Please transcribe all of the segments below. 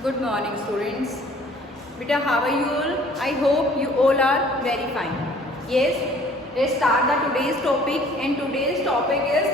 Good morning, students. Beta, how are you all? I hope you all are very fine. Yes, let's start the today's topic, and today's topic is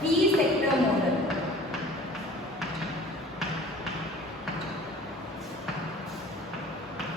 three sector model.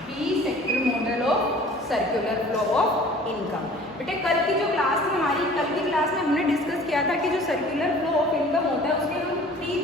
Three sector model of circular flow of income. बेटे कल की जो class थी हमारी, कल की class में हमने डिस्कस किया था कि जो सर्कुलर फ्लो ऑफ इनकम होता है उसके हम थ्री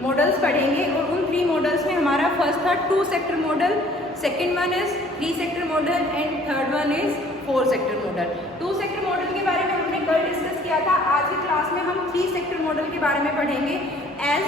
मॉडल्स पढ़ेंगे, और उन थ्री मॉडल्स में हमारा फर्स्ट था 2 sector model, second one is 3 sector model and third one is 4 sector model. 2 sector model के बारे में हमने कल डिस्कस किया था। आज की क्लास में हम 3 सेक्टर मॉडल के बारे में पढ़ेंगे। As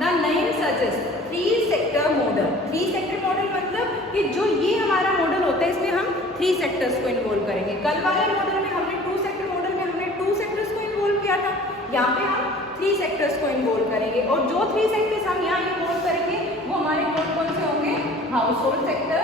the name suggest 3 sector model. 3 sector model मतलब कि जो ये हमारा मॉडल होता है इसमें हम 3 सेक्टर्स को इन्वॉल्व करेंगे। कल वाले मॉडल में हमने 2 सेक्टर मॉडल में हमने 2 सेक्टर्स को इन्वॉल्व किया था, यहाँ पे हम 3 सेक्टर्स को इन्वॉल्व करेंगे, और जो 3 सेक्टर्स हम यहाँ इन्वॉल्व करेंगे वो हमारे कौन कौन से होंगे? House hold sector,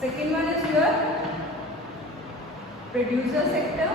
second one is your producer sector,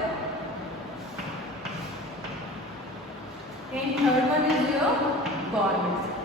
and third one is your government sector.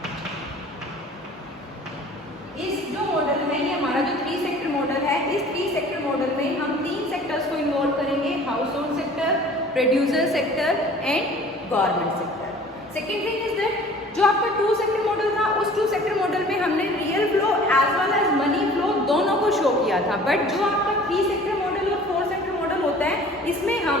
इस जो मॉडल है ये हमारा जो 3 सेक्टर मॉडल है, इस 3 सेक्टर मॉडल में हम 3 सेक्टर्स को इन्वॉल्व करेंगे, house hold sector, producer sector and government sector. Second thing is that जो आपका 2 सेक्टर मॉडल था, उस 2 सेक्टर मॉडल में हमने real flow as well as money flow दोनों को शो किया था। बट जो आपका 3 सेक्टर मॉडल और 4 सेक्टर मॉडल होता है, इसमें हम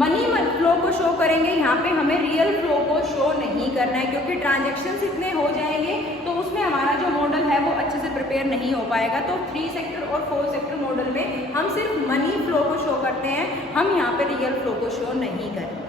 मनी फ्लो को शो करेंगे, यहाँ पे हमें रियल फ्लो को शो नहीं करना है, क्योंकि ट्रांजेक्शन्स इतने हो जाएंगे तो उसमें हमारा जो मॉडल है वो अच्छे से प्रिपेयर नहीं हो पाएगा। तो 3 सेक्टर और 4 सेक्टर मॉडल में हम सिर्फ मनी फ्लो को शो करते हैं, हम यहाँ पे रियल फ्लो को शो नहीं करेंगे।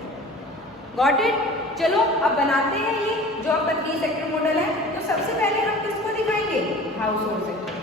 Got it? चलो अब बनाते हैं ये जो आपका 3 सेक्टर मॉडल है। तो सबसे पहले हम किसको दिखाएंगे? House hold sector.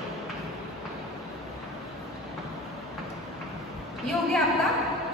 ये हो गया आपका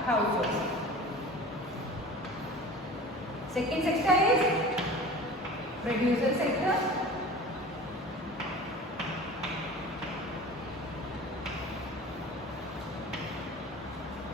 house hold. Second sector is producer sector,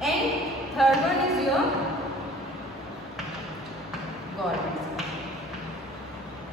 and third one is your government sector.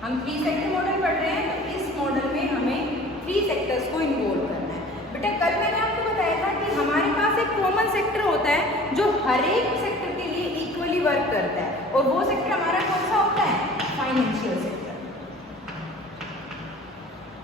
हम 3 सेक्टर मॉडल पढ़ रहे हैं, तो इस मॉडल में हमें 3 सेक्टर्स को इन्वॉल्व करना है। बेटा कल मैंने आपको बताया था कि हमारे पास एक कॉमन सेक्टर होता है जो हर एक सेक्टर के लिए इक्वली वर्क करता है, और वो सेक्टर हमारा कौन सा होता है? Financial sector.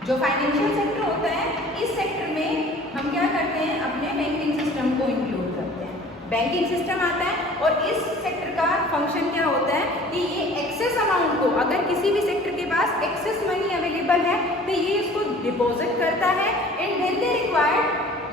जो फाइनेंशियल सेक्टर होता है, इस सेक्टर में हम क्या करते हैं? अपने बैंकिंग सिस्टम को इंक्लूड करते हैं। बैंकिंग सिस्टम आता है, और इस सेक्टर का फंक्शन क्या होता है कि ये एक्सेस अमाउंट को, अगर किसी भी सेक्टर के पास एक्सेस मनी अवेलेबल है तो ये इसको डिपॉजिट करता है, एंड व्हेन दे रिक्वायर्ड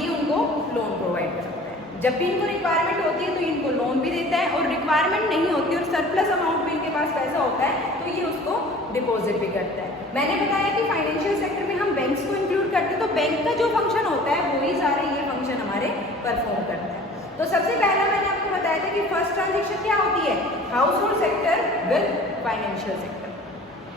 ये उनको लोन प्रोवाइड करता है। जब भी इनको रिक्वायरमेंट होती है तो इनको लोन भी देता है, और रिक्वायरमेंट नहीं होती और सरप्लस अमाउंट भी इनके पास पैसा होता है तो ये उसको डिपॉजिट भी करता है। मैंने बताया कि फाइनेंशियल सेक्टर में हम बैंक्स को इंक्लूड करते हैं, तो बैंक का जो फंक्शन होता है वही सारे ये फंक्शन हमारे परफॉर्म करता है। तो सबसे पहला मैंने आपको बताया था कि फर्स्ट ट्रांजेक्शन क्या होती है? House hold sector with financial sector.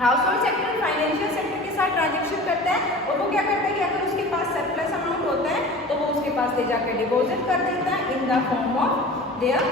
House hold sector financial sector के साथ ट्रांजेक्शन करता है, और वो क्या करता है कि अगर उसके पास सरप्लस अमाउंट होता है तो वो उसके पास ले जाकर डिपॉजिट कर देता है इन the form of their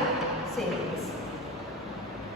savings.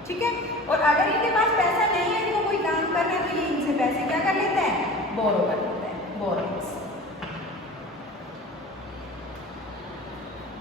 ठीक है? और अगर इनके पास पैसा नहीं है, तो कोई काम कर रहे हैं, तो ये इनसे पैसे क्या कर लेता है? बोरो कर लेता है, borrowings.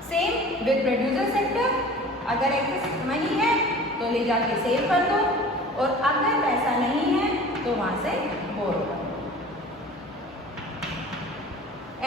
Same with producer sector, अगर एक्सेस मनी है तो ले जाके सेव कर दो, और अगर पैसा नहीं है तो वहां से बोरो कर दो।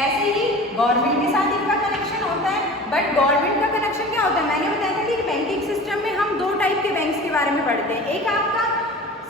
ऐसे ही गवर्नमेंट के साथ इनका कनेक्शन होता है, बट गवर्नमेंट का कनेक्शन क्या होता है? मैंने बताया था कि बैंकिंग सिस्टम में हम 2 टाइप के बैंक्स के बारे में पढ़ते हैं। एक आपका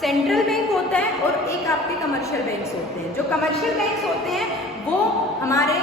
सेंट्रल बैंक होता है, और एक आपके कमर्शियल बैंक्स होते हैं। जो कमर्शियल बैंक्स होते हैं वो हमारे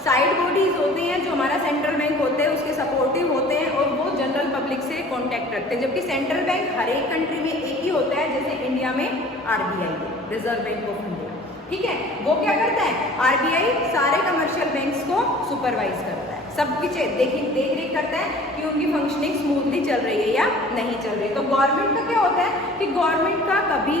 साइड बॉडीज होते हैं, जो हमारा सेंट्रल बैंक होते हैं उसके सपोर्टिव होते हैं, और वो जनरल पब्लिक से कांटेक्ट रखते हैं। जबकि सेंट्रल बैंक हर एक कंट्री में एक ही होता है, जैसे इंडिया में RBI, reserve bank of India. ठीक है? वो क्या करता है? RBI सारे कमर्शियल बैंक्स को सुपरवाइज करता है, सब कुछ देख रेख करता है कि उनकी फंक्शनिंग स्मूथली चल रही है या नहीं चल रही है। तो गवर्नमेंट का क्या होता है कि गवर्नमेंट का कभी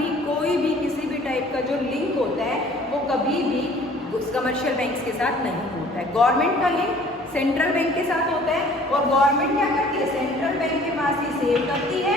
भी कोई भी किसी भी टाइप का जो लिंक होता है वो कभी भी कमर्शियल बैंक्स के साथ नहीं होता है। गवर्नमेंट का लिंक सेंट्रल बैंक के साथ होता है, और गवर्नमेंट क्या करती है? सेंट्रल बैंक के पास ही सेव करती है,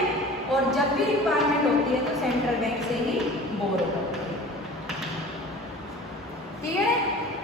और जब भी रिक्वायरमेंट होती है तो सेंट्रल बैंक से ही बोरो करते हैं। क्लियर है?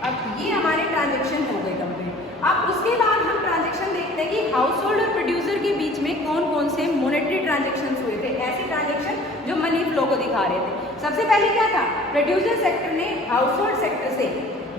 अब ये हमारे ट्रांजेक्शन हो गए कंप्लीट। अब उसके बाद हम ट्रांजेक्शन देखते हैं कि हाउस होल्ड और प्रोड्यूसर के बीच में कौन कौन से मॉनेटरी ट्रांजेक्शन हुए थे, ऐसे ट्रांजेक्शन जो मनी फ्लो को दिखा रहे थे। सबसे पहले क्या था, प्रोड्यूसर सेक्टर ने हाउस होल्ड सेक्टर से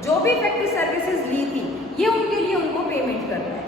जो भी फैक्ट्री सर्विसेज ली थी ये उनके लिए उनको पेमेंट करना है।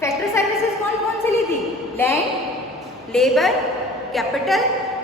फैक्ट्री सर्विसेज कौन कौन सी ली थी? Land, labour, capital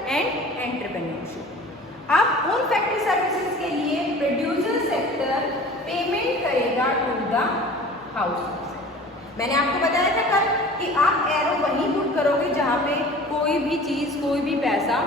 and entrepreneurship. अब उन फैक्ट्री सर्विसेज के लिए प्रोड्यूसर सेक्टर पेमेंट करेगा टू द हाउस। मैंने आपको बताया था कल कि आप एरो वहीं पुट करोगे जहाँ पे कोई भी चीज़, कोई भी पैसा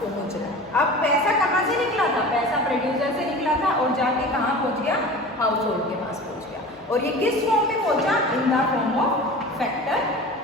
पहुँच रहा है। अब पैसा कहाँ से निकला था? पैसा प्रोड्यूसर से निकला था और जाके कहाँ पहुँच गया? हाउस होल्ड के पास पहुँच गया। और ये किस फॉर्म में पहुँचा? इन the form of factor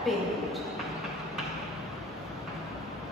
payment.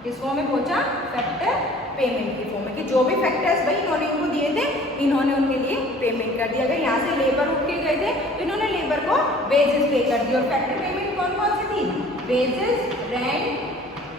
किस फॉर्म में पहुँचा? फैक्टर पेमेंट की फॉर्म में, कि जो भी फैक्टर्स भाई इन्होंने इनको दिए थे, इन्होंने उनके लिए पेमेंट कर दिया। अगर यहाँ से लेबर उठ के गए थे तो इन्होंने लेबर को वेजेस पे कर दिया। और फैक्टर पेमेंट कौन कौन सी थी? वेजेस, रेंट,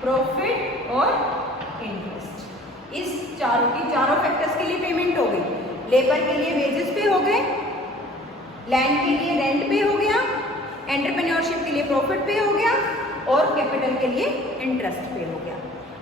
प्रॉफिट और इंटरेस्ट। इस चारों फैक्टर्स के लिए पेमेंट हो गई। लेबर के लिए वेजेस पे हो गए, लैंड के लिए रेंट पे हो गया, एंटरप्रेन्योरशिप के लिए प्रॉफिट पे हो गया और कैपिटल के लिए इंटरेस्ट पे हो गया।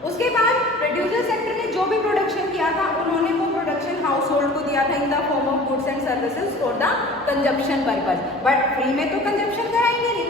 उसके बाद प्रोड्यूसर सेक्टर ने जो भी प्रोडक्शन किया था उन्होंने वो प्रोडक्शन हाउस होल्ड को दिया था इन the form of goods and services for the consumption purpose. But free में तो कंजप्शन कराएंगे नहीं,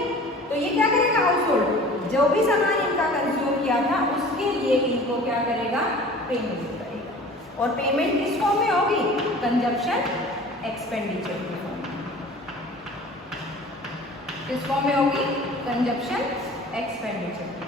तो ये क्या करेगा? हाउस होल्ड जो भी सामान इनका कंज्यूम किया था उसके लिए इनको क्या करेगा? पेमेंट करेगा। और पेमेंट किस फॉर्म में होगी? कंजप्शन एक्सपेंडिचर की फॉर्म में। किस फॉर्म में होगी? कंजप्शन एक्सपेंडिचर की।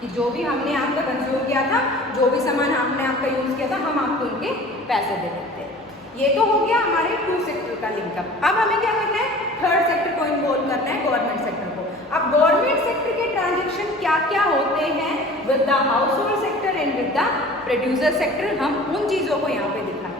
कि जो भी हमने आपका कंज्यूम किया था, जो भी सामान आपने आपका यूज किया था, हम आपको उनके पैसे दे देते हैं। ये तो हो गया हमारे टू सेक्टर का लिंकअप। अब हमें क्या करना है? थर्ड सेक्टर को इन्वॉल्व करना है, गवर्नमेंट सेक्टर को। अब गवर्नमेंट सेक्टर के ट्रांजेक्शन क्या क्या होते हैं with the household sector and with the producer sector, हम उन चीजों को यहाँ पे दिखाएं।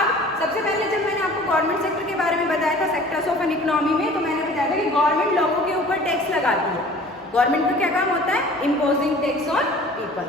अब सबसे पहले जब मैंने आपको गवर्नमेंट सेक्टर के बारे में बताया था सेक्टर्स ऑफ एन इकोनॉमी में, तो मैंने बताया था कि गवर्नमेंट लोगों के ऊपर टैक्स लगाती है। गवर्नमेंट का क्या काम होता है? Imposing tax on people.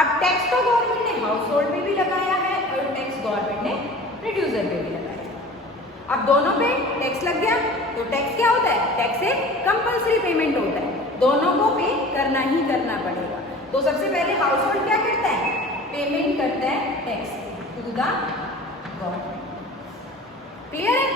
अब टैक्स तो गवर्नमेंट ने हाउस होल्ड पे भी लगाया है और टैक्स गवर्नमेंट ने प्रोड्यूसर पे भी लगाया है। अब दोनों पे टैक्स लग गया तो टैक्स क्या होता है? टैक्स एक कंपल्सरी पेमेंट होता है, दोनों को पे करना ही करना पड़ेगा। तो सबसे पहले हाउस होल्ड क्या करता है? पेमेंट करता है tax to the government. Clear है?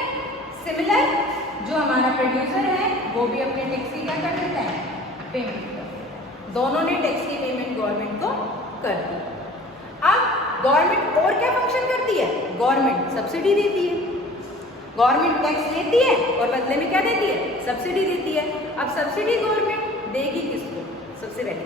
सिमिलर जो हमारा प्रोड्यूसर है वो भी अपने टैक्स की क्या कर देता है? पेमेंट कर देता है। दोनों ने टैक्स की पेमेंट गवर्नमेंट को कर दी। अब गवर्नमेंट और क्या फंक्शन करती है? गवर्नमेंट सब्सिडी देती है। गवर्नमेंट टैक्स लेती है और बदले में क्या देती है? सब्सिडी देती है। अब सब्सिडी गवर्नमेंट देगी किसको? सबसे पहले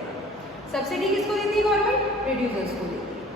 सब्सिडी किसको देती है गवर्नमेंट? प्रोड्यूसर्स को देती है।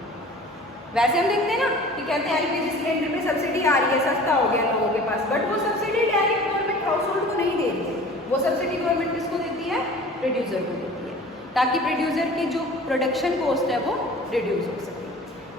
वैसे हम देखते हैं ना कि कहते हैं एलपीजी सिलेंडर पे सब्सिडी आ रही है, सस्ता हो गया लोगों के पास, बट वो subsidy direct government house hold को नहीं दे रही है। वो सब्सिडी गवर्नमेंट किसको देती है? प्रोड्यूसर को देती है, ताकि प्रोड्यूसर की जो प्रोडक्शन कॉस्ट है वो रिड्यूस हो सके।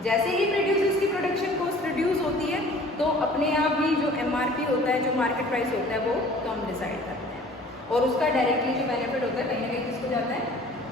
जैसे ही प्रोड्यूसर्स की प्रोडक्शन कॉस्ट रिड्यूस होती है तो अपने आप ही जो एमआरपी होता है, जो मार्केट प्राइस होता है, वो कम डिसाइड करते हैं और उसका डायरेक्टली जो बेनिफिट होता है कहीं ना कहीं किसको जाता है?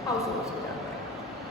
हाउस होल्ड्स को जाता है।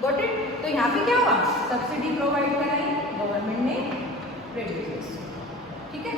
Got it? तो यहाँ पे क्या हुआ? सब्सिडी प्रोवाइड कराई गवर्नमेंट ने प्रोड्यूसर्स। ठीक है,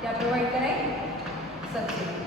क्या प्रोवाइड कराई? सब्सिडी।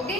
ओके,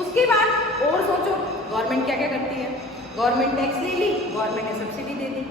उसके बाद और सोचो गवर्नमेंट क्या क्या करती है? गवर्नमेंट टैक्स ले ली, गवर्नमेंट ने subsidy they the.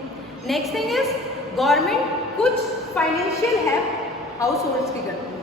Next thing is government कुछ फाइनेंशियल हेल्प हाउस होल्ड्स की करती है।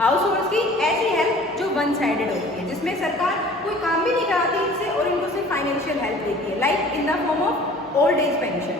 हाउस होल्ड्स की ऐसी हेल्प जो वन साइडेड होती है, जिसमें सरकार कोई काम भी नहीं कराती इनसे और इनको सिर्फ फाइनेंशियल हेल्प देती है, like in the form of old age pension.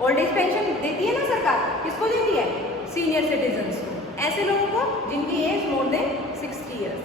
Old age pension देती है ना सरकार, किसको देती है? सीनियर सिटीजन्स को, ऐसे लोगों को जिनकी एज मोर देन 60 ईयर्स।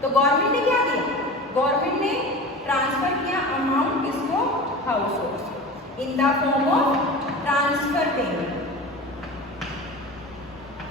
तो गवर्नमेंट ने क्या दिया? गवर्नमेंट ने ट्रांसफर किया अमाउंट किसको? House holds, in the form of transfer payment.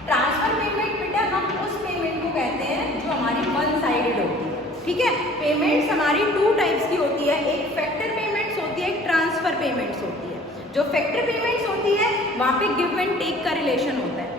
Transfer payment बेटा हम उस पेमेंट को कहते हैं जो हमारी वन साइडेड होती है। ठीक है, पेमेंट्स हमारी टू टाइप्स की होती है, एक फैक्टर पेमेंट्स होती है, एक ट्रांसफर पेमेंट्स होती है। जो फैक्टर पेमेंट्स होती है वहाँ पे गिव एंड टेक का रिलेशन होता है।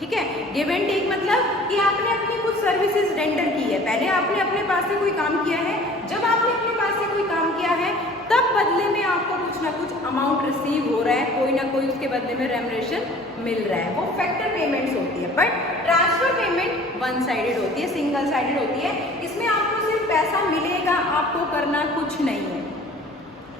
ठीक है। गिव एंड टेक मतलब कि आपने अपनी कुछ सर्विसेज रेंडर की है, पहले आपने अपने पास से कोई काम किया है, जब आपने अपने पास से कोई काम किया है तब बदले में आपको कुछ ना कुछ अमाउंट रिसीव हो रहा है, कोई ना कोई उसके बदले में रेमुनरेशन मिल रहा है, वो फैक्टर पेमेंट्स होती है। But transfer payment one sided होती है, सिंगल साइडेड होती है, इसमें आपको सिर्फ पैसा मिलेगा, आपको करना कुछ नहीं है।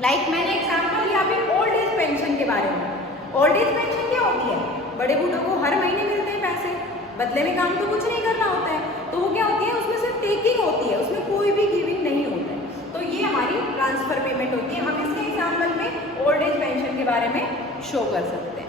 लाइक मैंने एग्जाम्पल लिया अभी ओल्ड एज पेंशन के बारे में। ओल्ड एज पेंशन क्या होती है? बड़े बूढ़ों को हर महीने मिलते हैं पैसे, बदले में काम तो कुछ नहीं करना होता है, तो वो क्या होती है, उसमें सिर्फ टेकिंग होती है, उसमें कोई भी गिविंग नहीं होता है, तो ये हमारी ट्रांसफर पेमेंट होती है। हम इसके एग्जाम्पल में ओल्ड एज पेंशन के बारे में शो कर सकते हैं।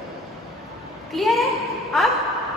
क्लियर है? अब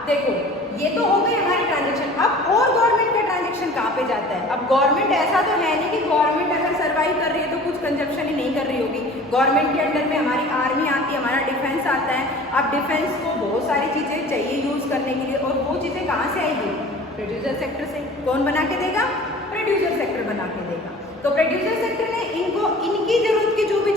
देखो ये तो हो गई हमारी ट्रांजेक्शन। अब और गवर्नमेंट का ट्रांजेक्शन कहाँ पे जाता है? अब गवर्नमेंट ऐसा तो है नहीं कि गवर्नमेंट अगर सर्वाइव कर रही है तो कुछ कंजप्शन ही नहीं कर रही होगी। गवर्नमेंट के अंडर में हमारी आर्मी आती है, हमारा डिफेंस आता है। अब डिफेंस को बहुत सारी चीज़ें चाहिए यूज़ करने के लिए, और वो चीज़ें कहाँ से आएगी? प्रोड्यूसर सेक्टर से। कौन बना के देगा? प्रोड्यूसर सेक्टर बना के देगा। तो प्रोड्यूसर सेक्टर ने इनको इनकी जरूरत की जो भी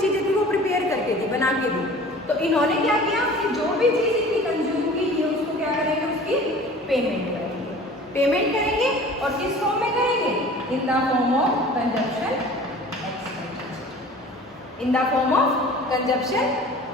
चीज़ें थी वो प्रिपेयर करके दी, बना के दी। तो इन्होंने क्या किया कि जो भी चीज़ इनकी कंज्यूम की ये उसको क्या करेंगे? उसकी पेमेंट करेंगे। पेमेंट करेंगे और किस फॉर्म में करेंगे? इन the form of consumption expenditure. In the form of consumption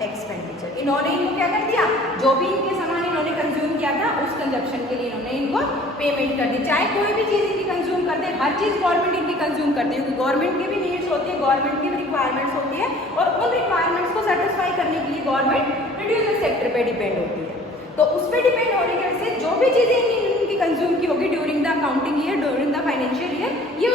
expenditure. इन्होंने इनको क्या कर दिया? जो भी इनके सामान इन्होंने कंज्यूम किया था उस कंजप्शन के लिए इन्होंने इनको पेमेंट कर दी। चाहे कोई भी चीज़ इनकी कंज्यूम करते हैं, हर चीज़ गवर्नमेंट इनकी कंज्यूम करती है, क्योंकि गवर्नमेंट की भी नीड्स होती है, गवर्नमेंट की भी रिक्वायरमेंट्स होती है, और उन रिक्वायरमेंट्स को सेटिस्फाई करने के लिए गवर्नमेंट प्रोड्यूसर सेक्टर पे डिपेंड होती है। तो उस पर डिपेंड होने की वजह से जो भी चीज़ें इनकी कंज्यूम की होगी during the accounting year, during the financial year, ये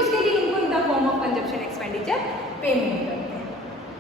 उसके लिए इनको इन the form of consumption expenditure payment करते हैं।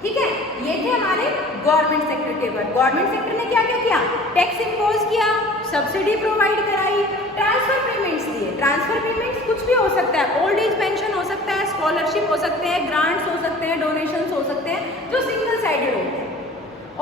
ठीक है, ये थे हमारे गवर्नमेंट सेक्टर के वर्क। गवर्नमेंट सेक्टर ने क्या क्या किया? टैक्स इम्पोज किया, सब्सिडी प्रोवाइड कराई, ट्रांसफर पेमेंट्स दिए। ट्रांसफर पेमेंट्स कुछ भी हो सकता है, ओल्ड एज पेंशन हो सकता है, स्कॉलरशिप हो सकते हैं, ग्रांट्स हो सकते हैं, डोनेशंस हो सकते हैं, जो सिंगल साइडेड होते हैं।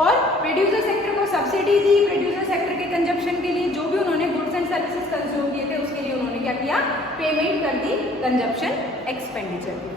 और प्रोड्यूसर सेक्टर को सब्सिडी दी, प्रोड्यूसर सेक्टर के कंजप्शन के लिए जो भी उन्होंने गुड्स एंड सर्विसेज कंज्यूम किए थे उसके लिए उन्होंने क्या किया? पेमेंट कर दी कंजप्शन एक्सपेंडिचर की।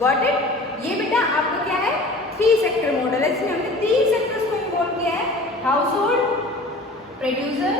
Got it? ये बेटा आपका क्या है? 3 सेक्टर मॉडल है, इसमें हमने 3 सेक्टर्स को इन्वॉल्व किया है, हाउस होल्ड, प्रोड्यूसर,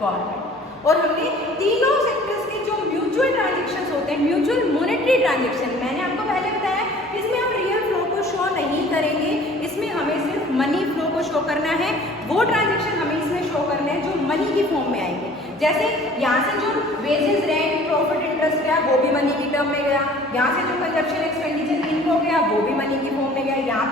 गवर्नमेंट। और हमने तीनों सेक्टर्स के जो म्यूचुअल ट्रांजेक्शन्स होते हैं, म्यूचुअल मॉनेटरी ट्रांजेक्शन, मैंने आपको पहले बताया इसमें हम रियल फ्लो को शो नहीं करेंगे, इसमें हमें सिर्फ मनी फ्लो को शो करना है। वो ट्रांजेक्शन हमें इसमें शो करने हैं जो मनी की फॉर्म में आएंगे। जैसे यहाँ से जो वेजेस, रेंट, प्रॉफिट, इंटरेस्ट गया वो भी मनी की टर्म में गया, यहाँ से जो कंजप्शन एक्सपेंडिचर इनको गया वो भी मनी की फॉर्म में गया। यहाँ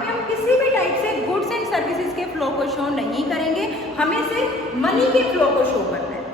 पे हम किसी भी टाइप से गुड्स एंड सर्विसेज के फ्लो को शो नहीं करेंगे, हमें सिर्फ मनी के फ्लो को शो करना है,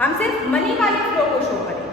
हम सिर्फ मनी वाले फ्लो को शो करेंगे।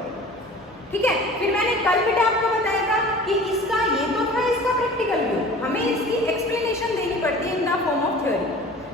ठीक है, फिर मैंने कल बेटा आपको बताया था कि इसका ये तो था इसका प्रैक्टिकल व्यू, हमें इसकी एक्सप्लेनेशन देनी पड़ती है इन द फॉर्म ऑफ थ्योरी।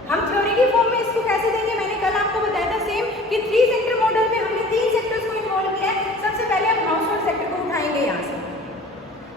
हम थ्योरी की फॉर्म में इसको कैसे देंगे? मैंने कल आपको बताया था सेम कि 3 सेक्टर मॉडल में हमने 3 सेक्टर्स को इन्वॉल्व किया है। सबसे पहले हम हाउस होल्ड सेक्टर को उठाएंगे, यहाँ से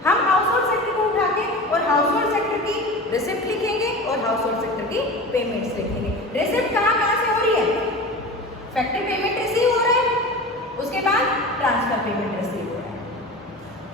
हम हाउस होल्ड सेक्टर को उठा के और हाउस होल्ड सेक्टर की रिसिप्ट लिखेंगे और हाउस होल्ड सेक्टर की पेमेंट्स लिखेंगे। रिसिप्ट कहाँ से हो रही है? फैक्टर पेमेंट रिसीव हो रहा है, उसके बाद ट्रांसफर पेमेंट रिसीव हो रहा है।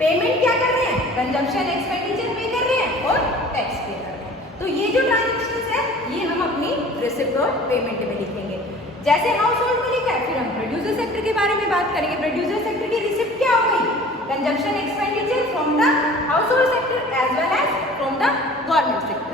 पेमेंट क्या कर रहे हैं? कंजप्शन एक्सपेंडिचर पे कर रहे हैं और टैक्स पे कर रहे हैं। तो ये जो ट्रांजेक्शंस है ये हम अपनी रिसिप्ट और पेमेंट में लिखेंगे। जैसे हाउस होल्ड में लिखा है, फिर हम प्रोड्यूसर सेक्टर के बारे में बात करेंगे। प्रोड्यूसर सेक्टर की रिसिप्ट क्या हो गई? Consumption expenditure from the household sector as well as from the government sector,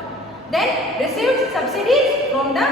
then received subsidies from the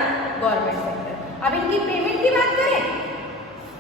government sector. अब इनकी पेमेंट की बात करें,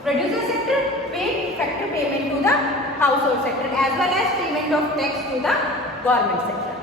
producer sector paid factor payment to the household sector as well as payment of tax to the government sector.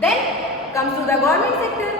Then comes to the government sector,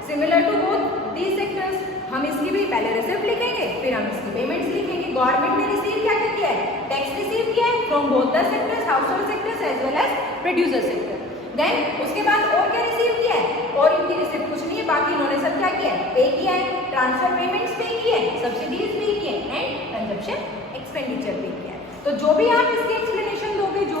similar to both these sectors. हम इसकी भी पहले receipt लिखेंगे, फिर हम इसकी payments लिखेंगे। Government ने रिसीव क्या किया है? टैक्स रिसीव किया है from both the sectors, household sectors as well as producer sector. Then उसके बाद और क्या रिसीव किया है? और इनकी रिसिप्ट कुछ नहीं है, बाकी इन्होंने सब क्या किया है? पे किया है, ट्रांसफर पेमेंट्स पे किए हैं, सब्सिडीज पे किए हैं एंड कंजप्शन एक्सपेंडिचर पे किया है। तो जो भी आप इसकी एक्सप्लेनेशन दोगे, जो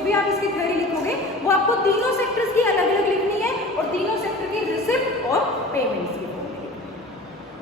भी आप इसकी थ्योरी लिखोगे, वो आपको तीनों सेक्टर्स की अलग अलग लिखनी है और तीनों सेक्टर की रिसिप्ट और पेमेंट्स लिखनी है।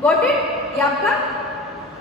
Got it? ये आपका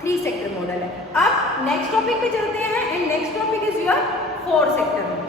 3 सेक्टर मॉडल है। अब नेक्स्ट टॉपिक पे चलते हैं and next topic is your 4 sector model.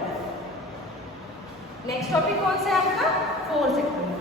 Next topic कौन सा है आपका? 4 सेक्टर मॉडल।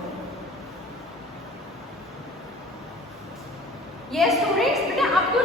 ये स्टूडेंट्स बेटा आपको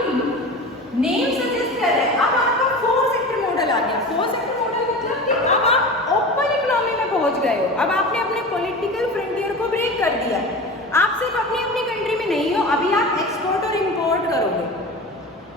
नेम सजेस्ट कर रहा है। अब आपका 4 सेक्टर मॉडल आ गया। 4 सेक्टर मॉडल मतलब कि अब आप ओपन इकोनॉमी में पहुंच गए हो। अब आपने अपने पॉलिटिकल फ्रंटियर को ब्रेक कर दिया है। आप सिर्फ अपनी अपनी कंट्री में नहीं हो, अभी आप एक्सपोर्ट और इंपोर्ट करोगे।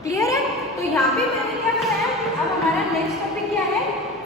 क्लियर है? तो यहाँ पे मैंने क्या बताया कि अब हमारा नेक्स्ट टॉपिक क्या है,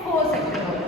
4 सेक्टर मॉडल।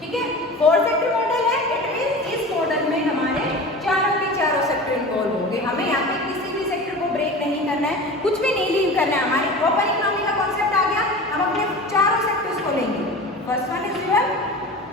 ठीक है, 4 सेक्टर मॉडल है। इट मींस इस मॉडल में हमारे चारों के चारों सेक्टर इन्वॉल्व होंगे। हमें यहाँ पे किसी भी सेक्टर को ब्रेक नहीं करना है, कुछ भी नहीं लीव करना है। हमारे ओपन इकोनॉमी का कॉन्सेप्ट आ गया। हम अपने चारों सेक्टर्स को लेंगे। First one is your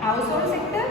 household sector,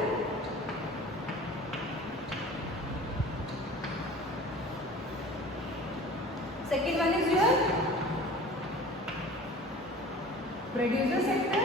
second one is your producer sector,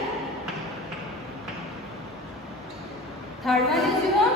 third one is your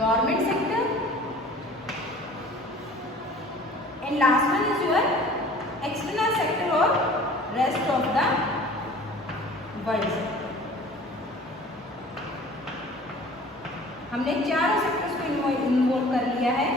government sector, and last one is your external sector और rest of the world sector. हमने चारों sectors को involve कर लिया है।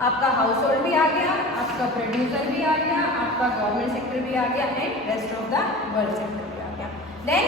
आपका house hold भी आ गया, आपका प्रोड्यूसर भी आ गया, आपका गवर्नमेंट सेक्टर भी आ गया and rest of the world sector भी आ गया। देन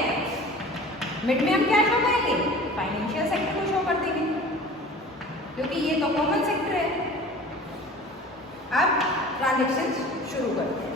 मिड में हम क्या शो करेंगे, फाइनेंशियल सेक्टर को शो कर देंगे, क्योंकि ये तो कॉमन सेक्टर है। अब ट्रांजेक्शन शुरू करते हैं।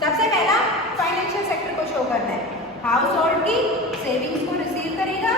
सबसे पहला फाइनेंशियल सेक्टर को शो करना है। हाउस होल्ड की सेविंग्स को रिसीव करेगा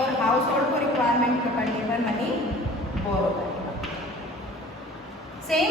और हाउस होल्ड को रिक्वायरमेंट पकड़ने पर मनी बोरो करेगा। सेम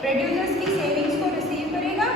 प्रोड्यूसर्स की सेविंग्स को रिसीव करेगा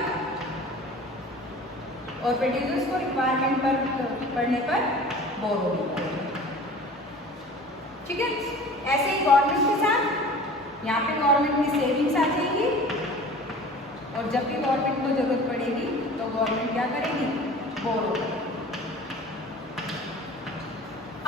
और प्रोड्यूसर्स को रिक्वायरमेंट पर पड़ने पर बोरो भी करेगा। ठीक है, ऐसे ही गवर्नमेंट के साथ यहाँ पे गवर्नमेंट की सेविंग्स आ जाएगी और जब भी गवर्नमेंट को जरूरत पड़ेगी तो गवर्नमेंट क्या करेगी, बोरो करेगी।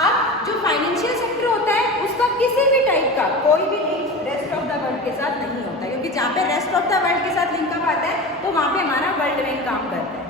अब जो फाइनेंशियल सेक्टर होता है उसका किसी भी टाइप का कोई भी link rest of the world के साथ नहीं होता, क्योंकि जहाँ पे रेस्ट ऑफ द वर्ल्ड के साथ लिंकअप आता है तो वहाँ पे हमारा वर्ल्ड बैंक काम करता है।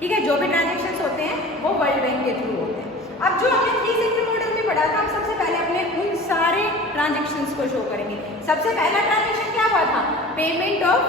ठीक है, जो भी ट्रांजेक्शन्स होते हैं वो वर्ल्ड बैंक के थ्रू होते हैं। अब जो हमने 3 सेक्टर मॉडल में पढ़ा था, हम सबसे पहले अपने उन सारे ट्रांजेक्शन्स को शो करेंगे। सबसे पहला ट्रांजेक्शन क्या हुआ था, payment of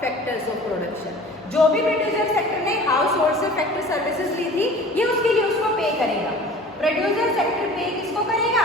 factors of production. जो भी प्रोड्यूसर सेक्टर ने हाउस होल्ड से फैक्टर सर्विसेज ली थी, ये उसके लिए उसको पे करेगा। प्रोड्यूसर सेक्टर पे किसको करेगा,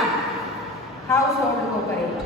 हाउस होल्ड को करेगा,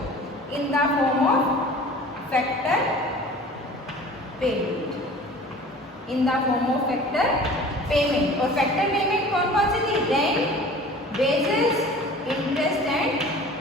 in the form of factor payment, in the form of factor payment. और फैक्टर पेमेंट कौन कौन सी थी, rent, wages, interest and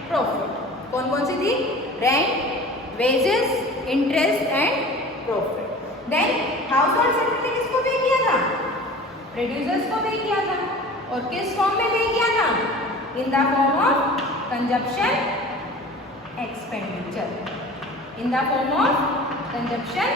profit. कौन कौन सी थी, rent, wages, interest and profit. Then household sector ने किसको पे किया था, प्रोड्यूसर्स को पे किया था। और किस फॉर्म में पे किया था, इन the form of consumption expenditure, in the form of consumption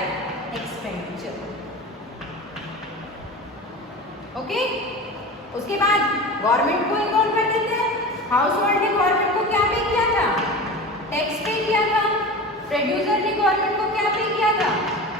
expenditure. Okay, उसके बाद गवर्नमेंट को इन्वॉल्व कर देते हैं। हाउस होल्ड ने गवर्नमेंट को क्या पे किया था, टैक्स पे किया था। प्रोड्यूसर ने गवर्नमेंट को क्या पे किया था,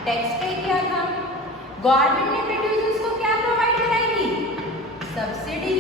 टैक्स पे किया था। गवर्नमेंट ने प्रोड्यूसर्स को क्या प्रोवाइड कराई थी, सब्सिडी।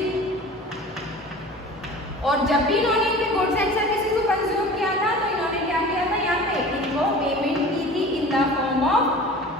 और जब भी इन्होंने इनके गुड्स एंड सर्विसेज को कंज्यूम किया था तो इन्होंने क्या किया था, यहाँ पे इनको पेमेंट की थी इन the form of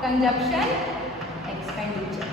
consumption expenditure,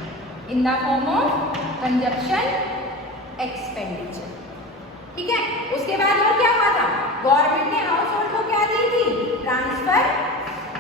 in the form of consumption expenditure. ठीक है, उसके बाद और क्या हुआ था, गवर्नमेंट ने हाउस होल्ड को क्या दी थी, ट्रांसफर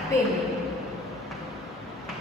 पेमेंट।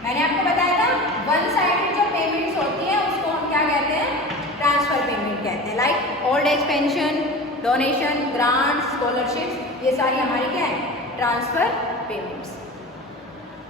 मैंने आपको बताया था वन साइडेड जो पेमेंट्स होती है उसको हम क्या कहते हैं, ट्रांसफर पेमेंट कहते हैं। Like old age pension, donation, grants, scholarships, ये सारी हमारी क्या है, ट्रांसफर पेमेंट्स।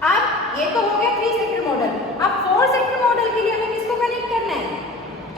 अब ये तो हो गया 3 सेक्टर मॉडल। अब 4 सेक्टर मॉडल के लिए हमें किसको कनेक्ट करना है,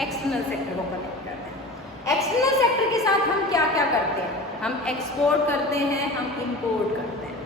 एक्सटर्नल सेक्टर को कनेक्ट करना है। एक्सटर्नल सेक्टर के साथ हम क्या क्या करते हैं, हम एक्सपोर्ट करते हैं, हम इंपोर्ट करते हैं।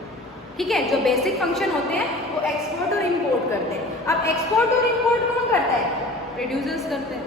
ठीक है, जो बेसिक फंक्शन होते हैं वो एक्सपोर्ट और इंपोर्ट करते हैं। अब एक्सपोर्ट और इंपोर्ट कौन करता है, प्रोड्यूसर्स करते हैं,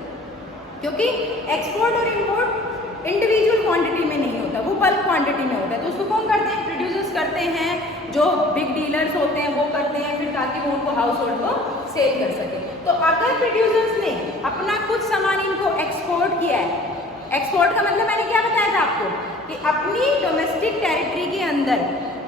क्योंकि एक्सपोर्ट और इंपोर्ट इंडिविजुअल क्वांटिटी में नहीं होता, वो बल्क क्वांटिटी में होता है। तो उसको कौन करते हैं, प्रोड्यूसर्स करते हैं, जो बिग डीलर्स होते हैं वो करते हैं, फिर ताकि वो उनको हाउस होल्ड को सेल कर सके। तो अगर प्रोड्यूसर्स ने अपना कुछ सामान इनको एक्सपोर्ट किया है एक्सपोर्ट का मतलब मैंने क्या बताया था आपको कि अपनी डोमेस्टिक टेरिटरी के अंदर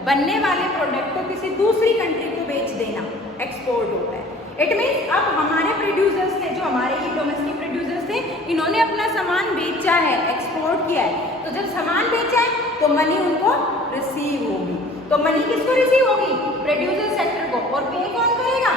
बनने वाले प्रोडक्ट को किसी दूसरी कंट्री को बेच देना एक्सपोर्ट होता है। इट मीन्स अब हमारे प्रोड्यूसर्स थे, जो हमारे ये डोमेस्टिक प्रोड्यूसर्स थे, इन्होंने अपना सामान बेचा है, एक्सपोर्ट किया है। तो जब सामान बेचा है तो मनी उनको रिसीव होगी। तो मनी किसको रिसीव होगी? प्रोड्यूसर सेक्टर को। और पे कौन करेगा?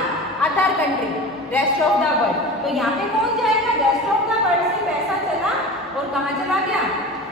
Other country, rest of the world. तो यहाँ पे कौन जाएगा? रेस्ट ऑफ द वर्ल्ड से पैसा चला और कहाँ चला गया?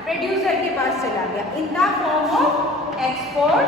प्रोड्यूसर के पास चला गया इन the form of export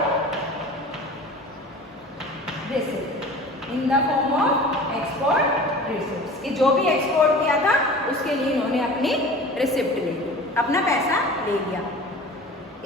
receipt, in the form of export receipt. कि जो भी एक्सपोर्ट किया था उसके लिए इन्होंने अपनी रिसिप्ट ले ली, अपना पैसा ले लिया।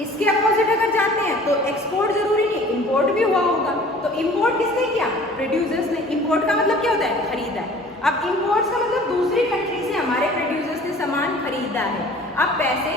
इसके अपोजिट अगर जाते हैं तो एक्सपोर्ट जरूरी नहीं, इंपोर्ट भी हुआ होगा। तो इंपोर्ट किसने किया? प्रोड्यूसर्स ने। इंपोर्ट का मतलब क्या होता है? खरीदा है। अब इंपोर्ट्स का मतलब दूसरी कंट्री से हमारे प्रोड्यूसर्स ने सामान खरीदा है, अब पैसे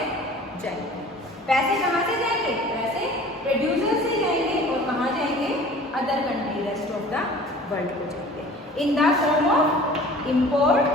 जाएंगे। पैसे कहाँ से जाएंगे? पैसे प्रोड्यूसर से जाएंगे और कहाँ जाएंगे? Other country, rest of the world को जाएंगे इन the form of import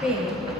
payment,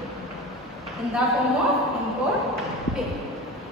in the form of import payment.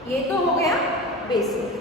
ये तो हो गया बेसिक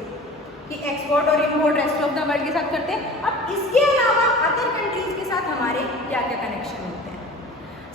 कि एक्सपोर्ट और import rest of the world के साथ करते हैं। अब इसके अलावा अदर कंट्रीज के साथ हमारे क्या क्या कनेक्शन होते हैं?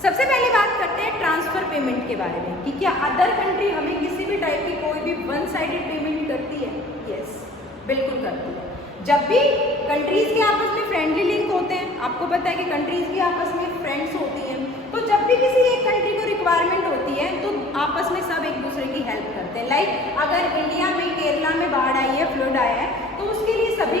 सबसे पहले बात करते हैं ट्रांसफर पेमेंट के बारे में कि क्या अदर कंट्री हमें किसी भी टाइप की कोई भी वन साइडेड पेमेंट करती है? यस, बिल्कुल करती है। जब भी कंट्रीज के आपस में फ्रेंडली लिंक होते हैं, आपको पता है कि कंट्रीज की आपस में फ्रेंड्स होती हैं, तो जब भी किसी एक कंट्री को रिक्वायरमेंट होती है तो आपस में सब एक दूसरे की हेल्प करते हैं। लाइक अगर इंडिया में केरला में बाढ़ आई है, फ्लड आया है, तो उसके लिए सभी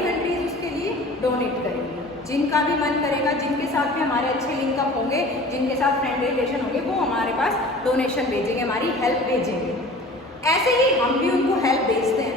कंट्रीज उसके लिए डोनेट करेंगे। जिनका भी मन करेगा, जिनके साथ भी हमारे अच्छे लिंक अप होंगे, जिनके साथ फ्रेंड रिलेशन होंगे, वो हमारे पास डोनेशन भेजेंगे, हमारी हेल्प भेजेंगे। ऐसे ही हम भी उनको हेल्प भेजते हैं,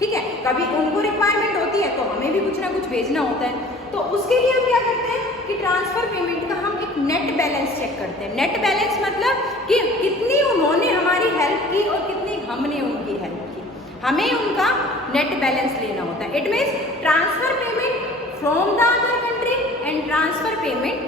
ठीक है। कभी उनको रिक्वायरमेंट होती है तो हमें भी कुछ ना कुछ भेजना होता है। तो उसके लिए हम क्या करते हैं कि ट्रांसफर पेमेंट का हम एक नेट बैलेंस चेक करते हैं। नेट बैलेंस मतलब कि कितनी उन्होंने हमारी हेल्प की और कितनी हमने उनकी हेल्प की, हमें उनका नेट बैलेंस लेना होता है। It means transfer payment from the other country and transfer payment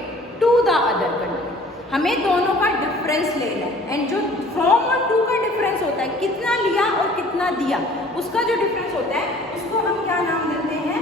to the other country, हमें दोनों का डिफरेंस लेना है। एंड जो फ्रॉम और टू का डिफरेंस होता है, कितना लिया और कितना दिया, उसका जो डिफरेंस होता है उसको हम क्या नाम देते हैं?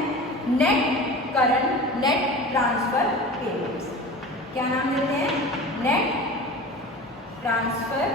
Net current, net transfer payments. क्या नाम देते हैं? Net transfer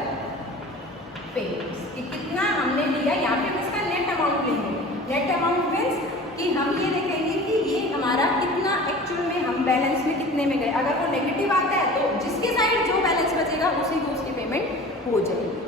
payments. कि कितना हमने लिया, यहाँ पे हम इसका नेट अमाउंट लेंगे। नेट अमाउंट मीन्स कि हम ये देखेंगे कि ये हमारा कितना एक्चुअल में हम बैलेंस में कितने में गए। अगर वो नेगेटिव आता है तो जिसके साइड जो बैलेंस बचेगा उसी को उसकी पेमेंट हो जाएगी।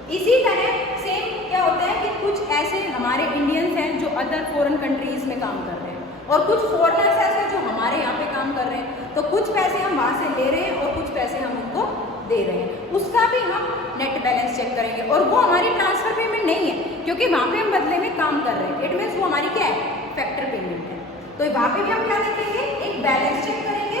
इसी तरह सेम क्या होता है कि कुछ ऐसे हमारे इंडियंस हैं जो अदर फॉरेन कंट्रीज में काम कर रहे हैं और कुछ फॉरेनर्स ऐसे जो हमारे यहाँ पे काम कर रहे हैं, तो कुछ पैसे हम वहाँ से ले रहे हैं और कुछ पैसे हम उनको दे रहे हैं, उसका भी हम नेट बैलेंस चेक करेंगे। और वो हमारी ट्रांसफर पेमेंट नहीं है, क्योंकि वहाँ पे हम बदले में काम कर रहे हैं। इट मीन्स वो हमारी क्या है? फैक्टर पेमेंट है। तो वहाँ पे भी हम क्या देखेंगे? एक बैलेंस चेक करेंगे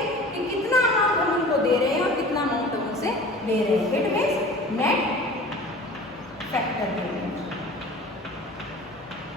कि कितना अमाउंट हम उनको दे रहे हैं और कितना अमाउंट हम उनसे ले रहे हैं। It means net factor payment.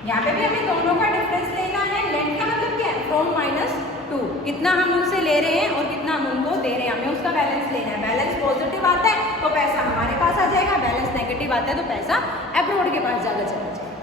यहाँ पे भी हमें दोनों का डिफरेंस लेना है। नेट का मतलब क्या है? फ्रॉम माइनस टू, कितना हम उनसे ले रहे हैं और कितना हम उनको दे रहे हैं, हमें उसका बैलेंस लेना है। बैलेंस पॉजिटिव आता है तो पैसा हमारे पास आ जाएगा, बैलेंस नेगेटिव आता है तो पैसा अब्रॉड के पास जाकर चला जाएगा।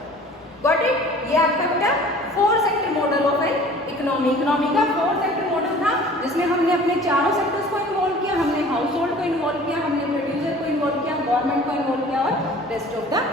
Got it? ये आपका बेटा 4 sector model of an economy. Economy का 4 सेक्टर मॉडल था जिसमें हमने अपने चारों सेक्टर्स को इन्वॉल्व किया, हमने हाउस होल्ड को इन्वॉल्व किया, हमने प्रोड्यूसर को इन्वॉल्व किया, गवर्नमेंट को इन्वॉल्व किया और रेस्ट ऑफ द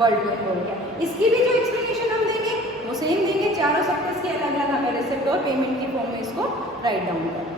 वर्ल्ड को इन्वॉल्व किया। इसकी भी जो एक्सप्लेनेशन हम देंगे वो सेम देंगे, चारों सेक्टर्स के अलग अलग हमें रिसिप्ट और पेमेंट की फॉर्म में इसको राइट डाउन करें।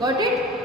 Got it?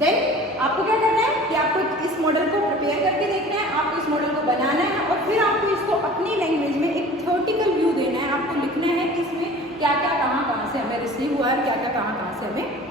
देन आपको क्या करना है कि आपको इस मॉडल को प्रिपेयर करके देखना है, आपको इस मॉडल को बनाना है और फिर आपको इसको अपनी लैंग्वेज में एक थ्योरेटिकल व्यू देना है। आपको लिखना है कि इसमें क्या क्या कहाँ से हमें रिसीव हुआ है, क्या क्या कहाँ से हमें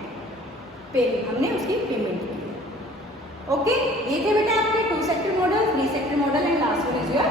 हमने उसकी पेमेंट की है। ओके, ये थे बेटा आपके 2 sector model, 3 sector model and last one is your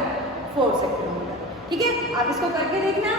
4 sector model. ठीक है, आप इसको करके देखना।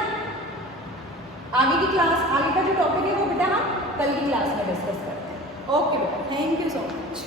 आगे की क्लास, आगे का जो टॉपिक है वो बेटा हम कल की क्लास में डिस्कस करते हैं। ओके बेटा, थैंक यू सो मच।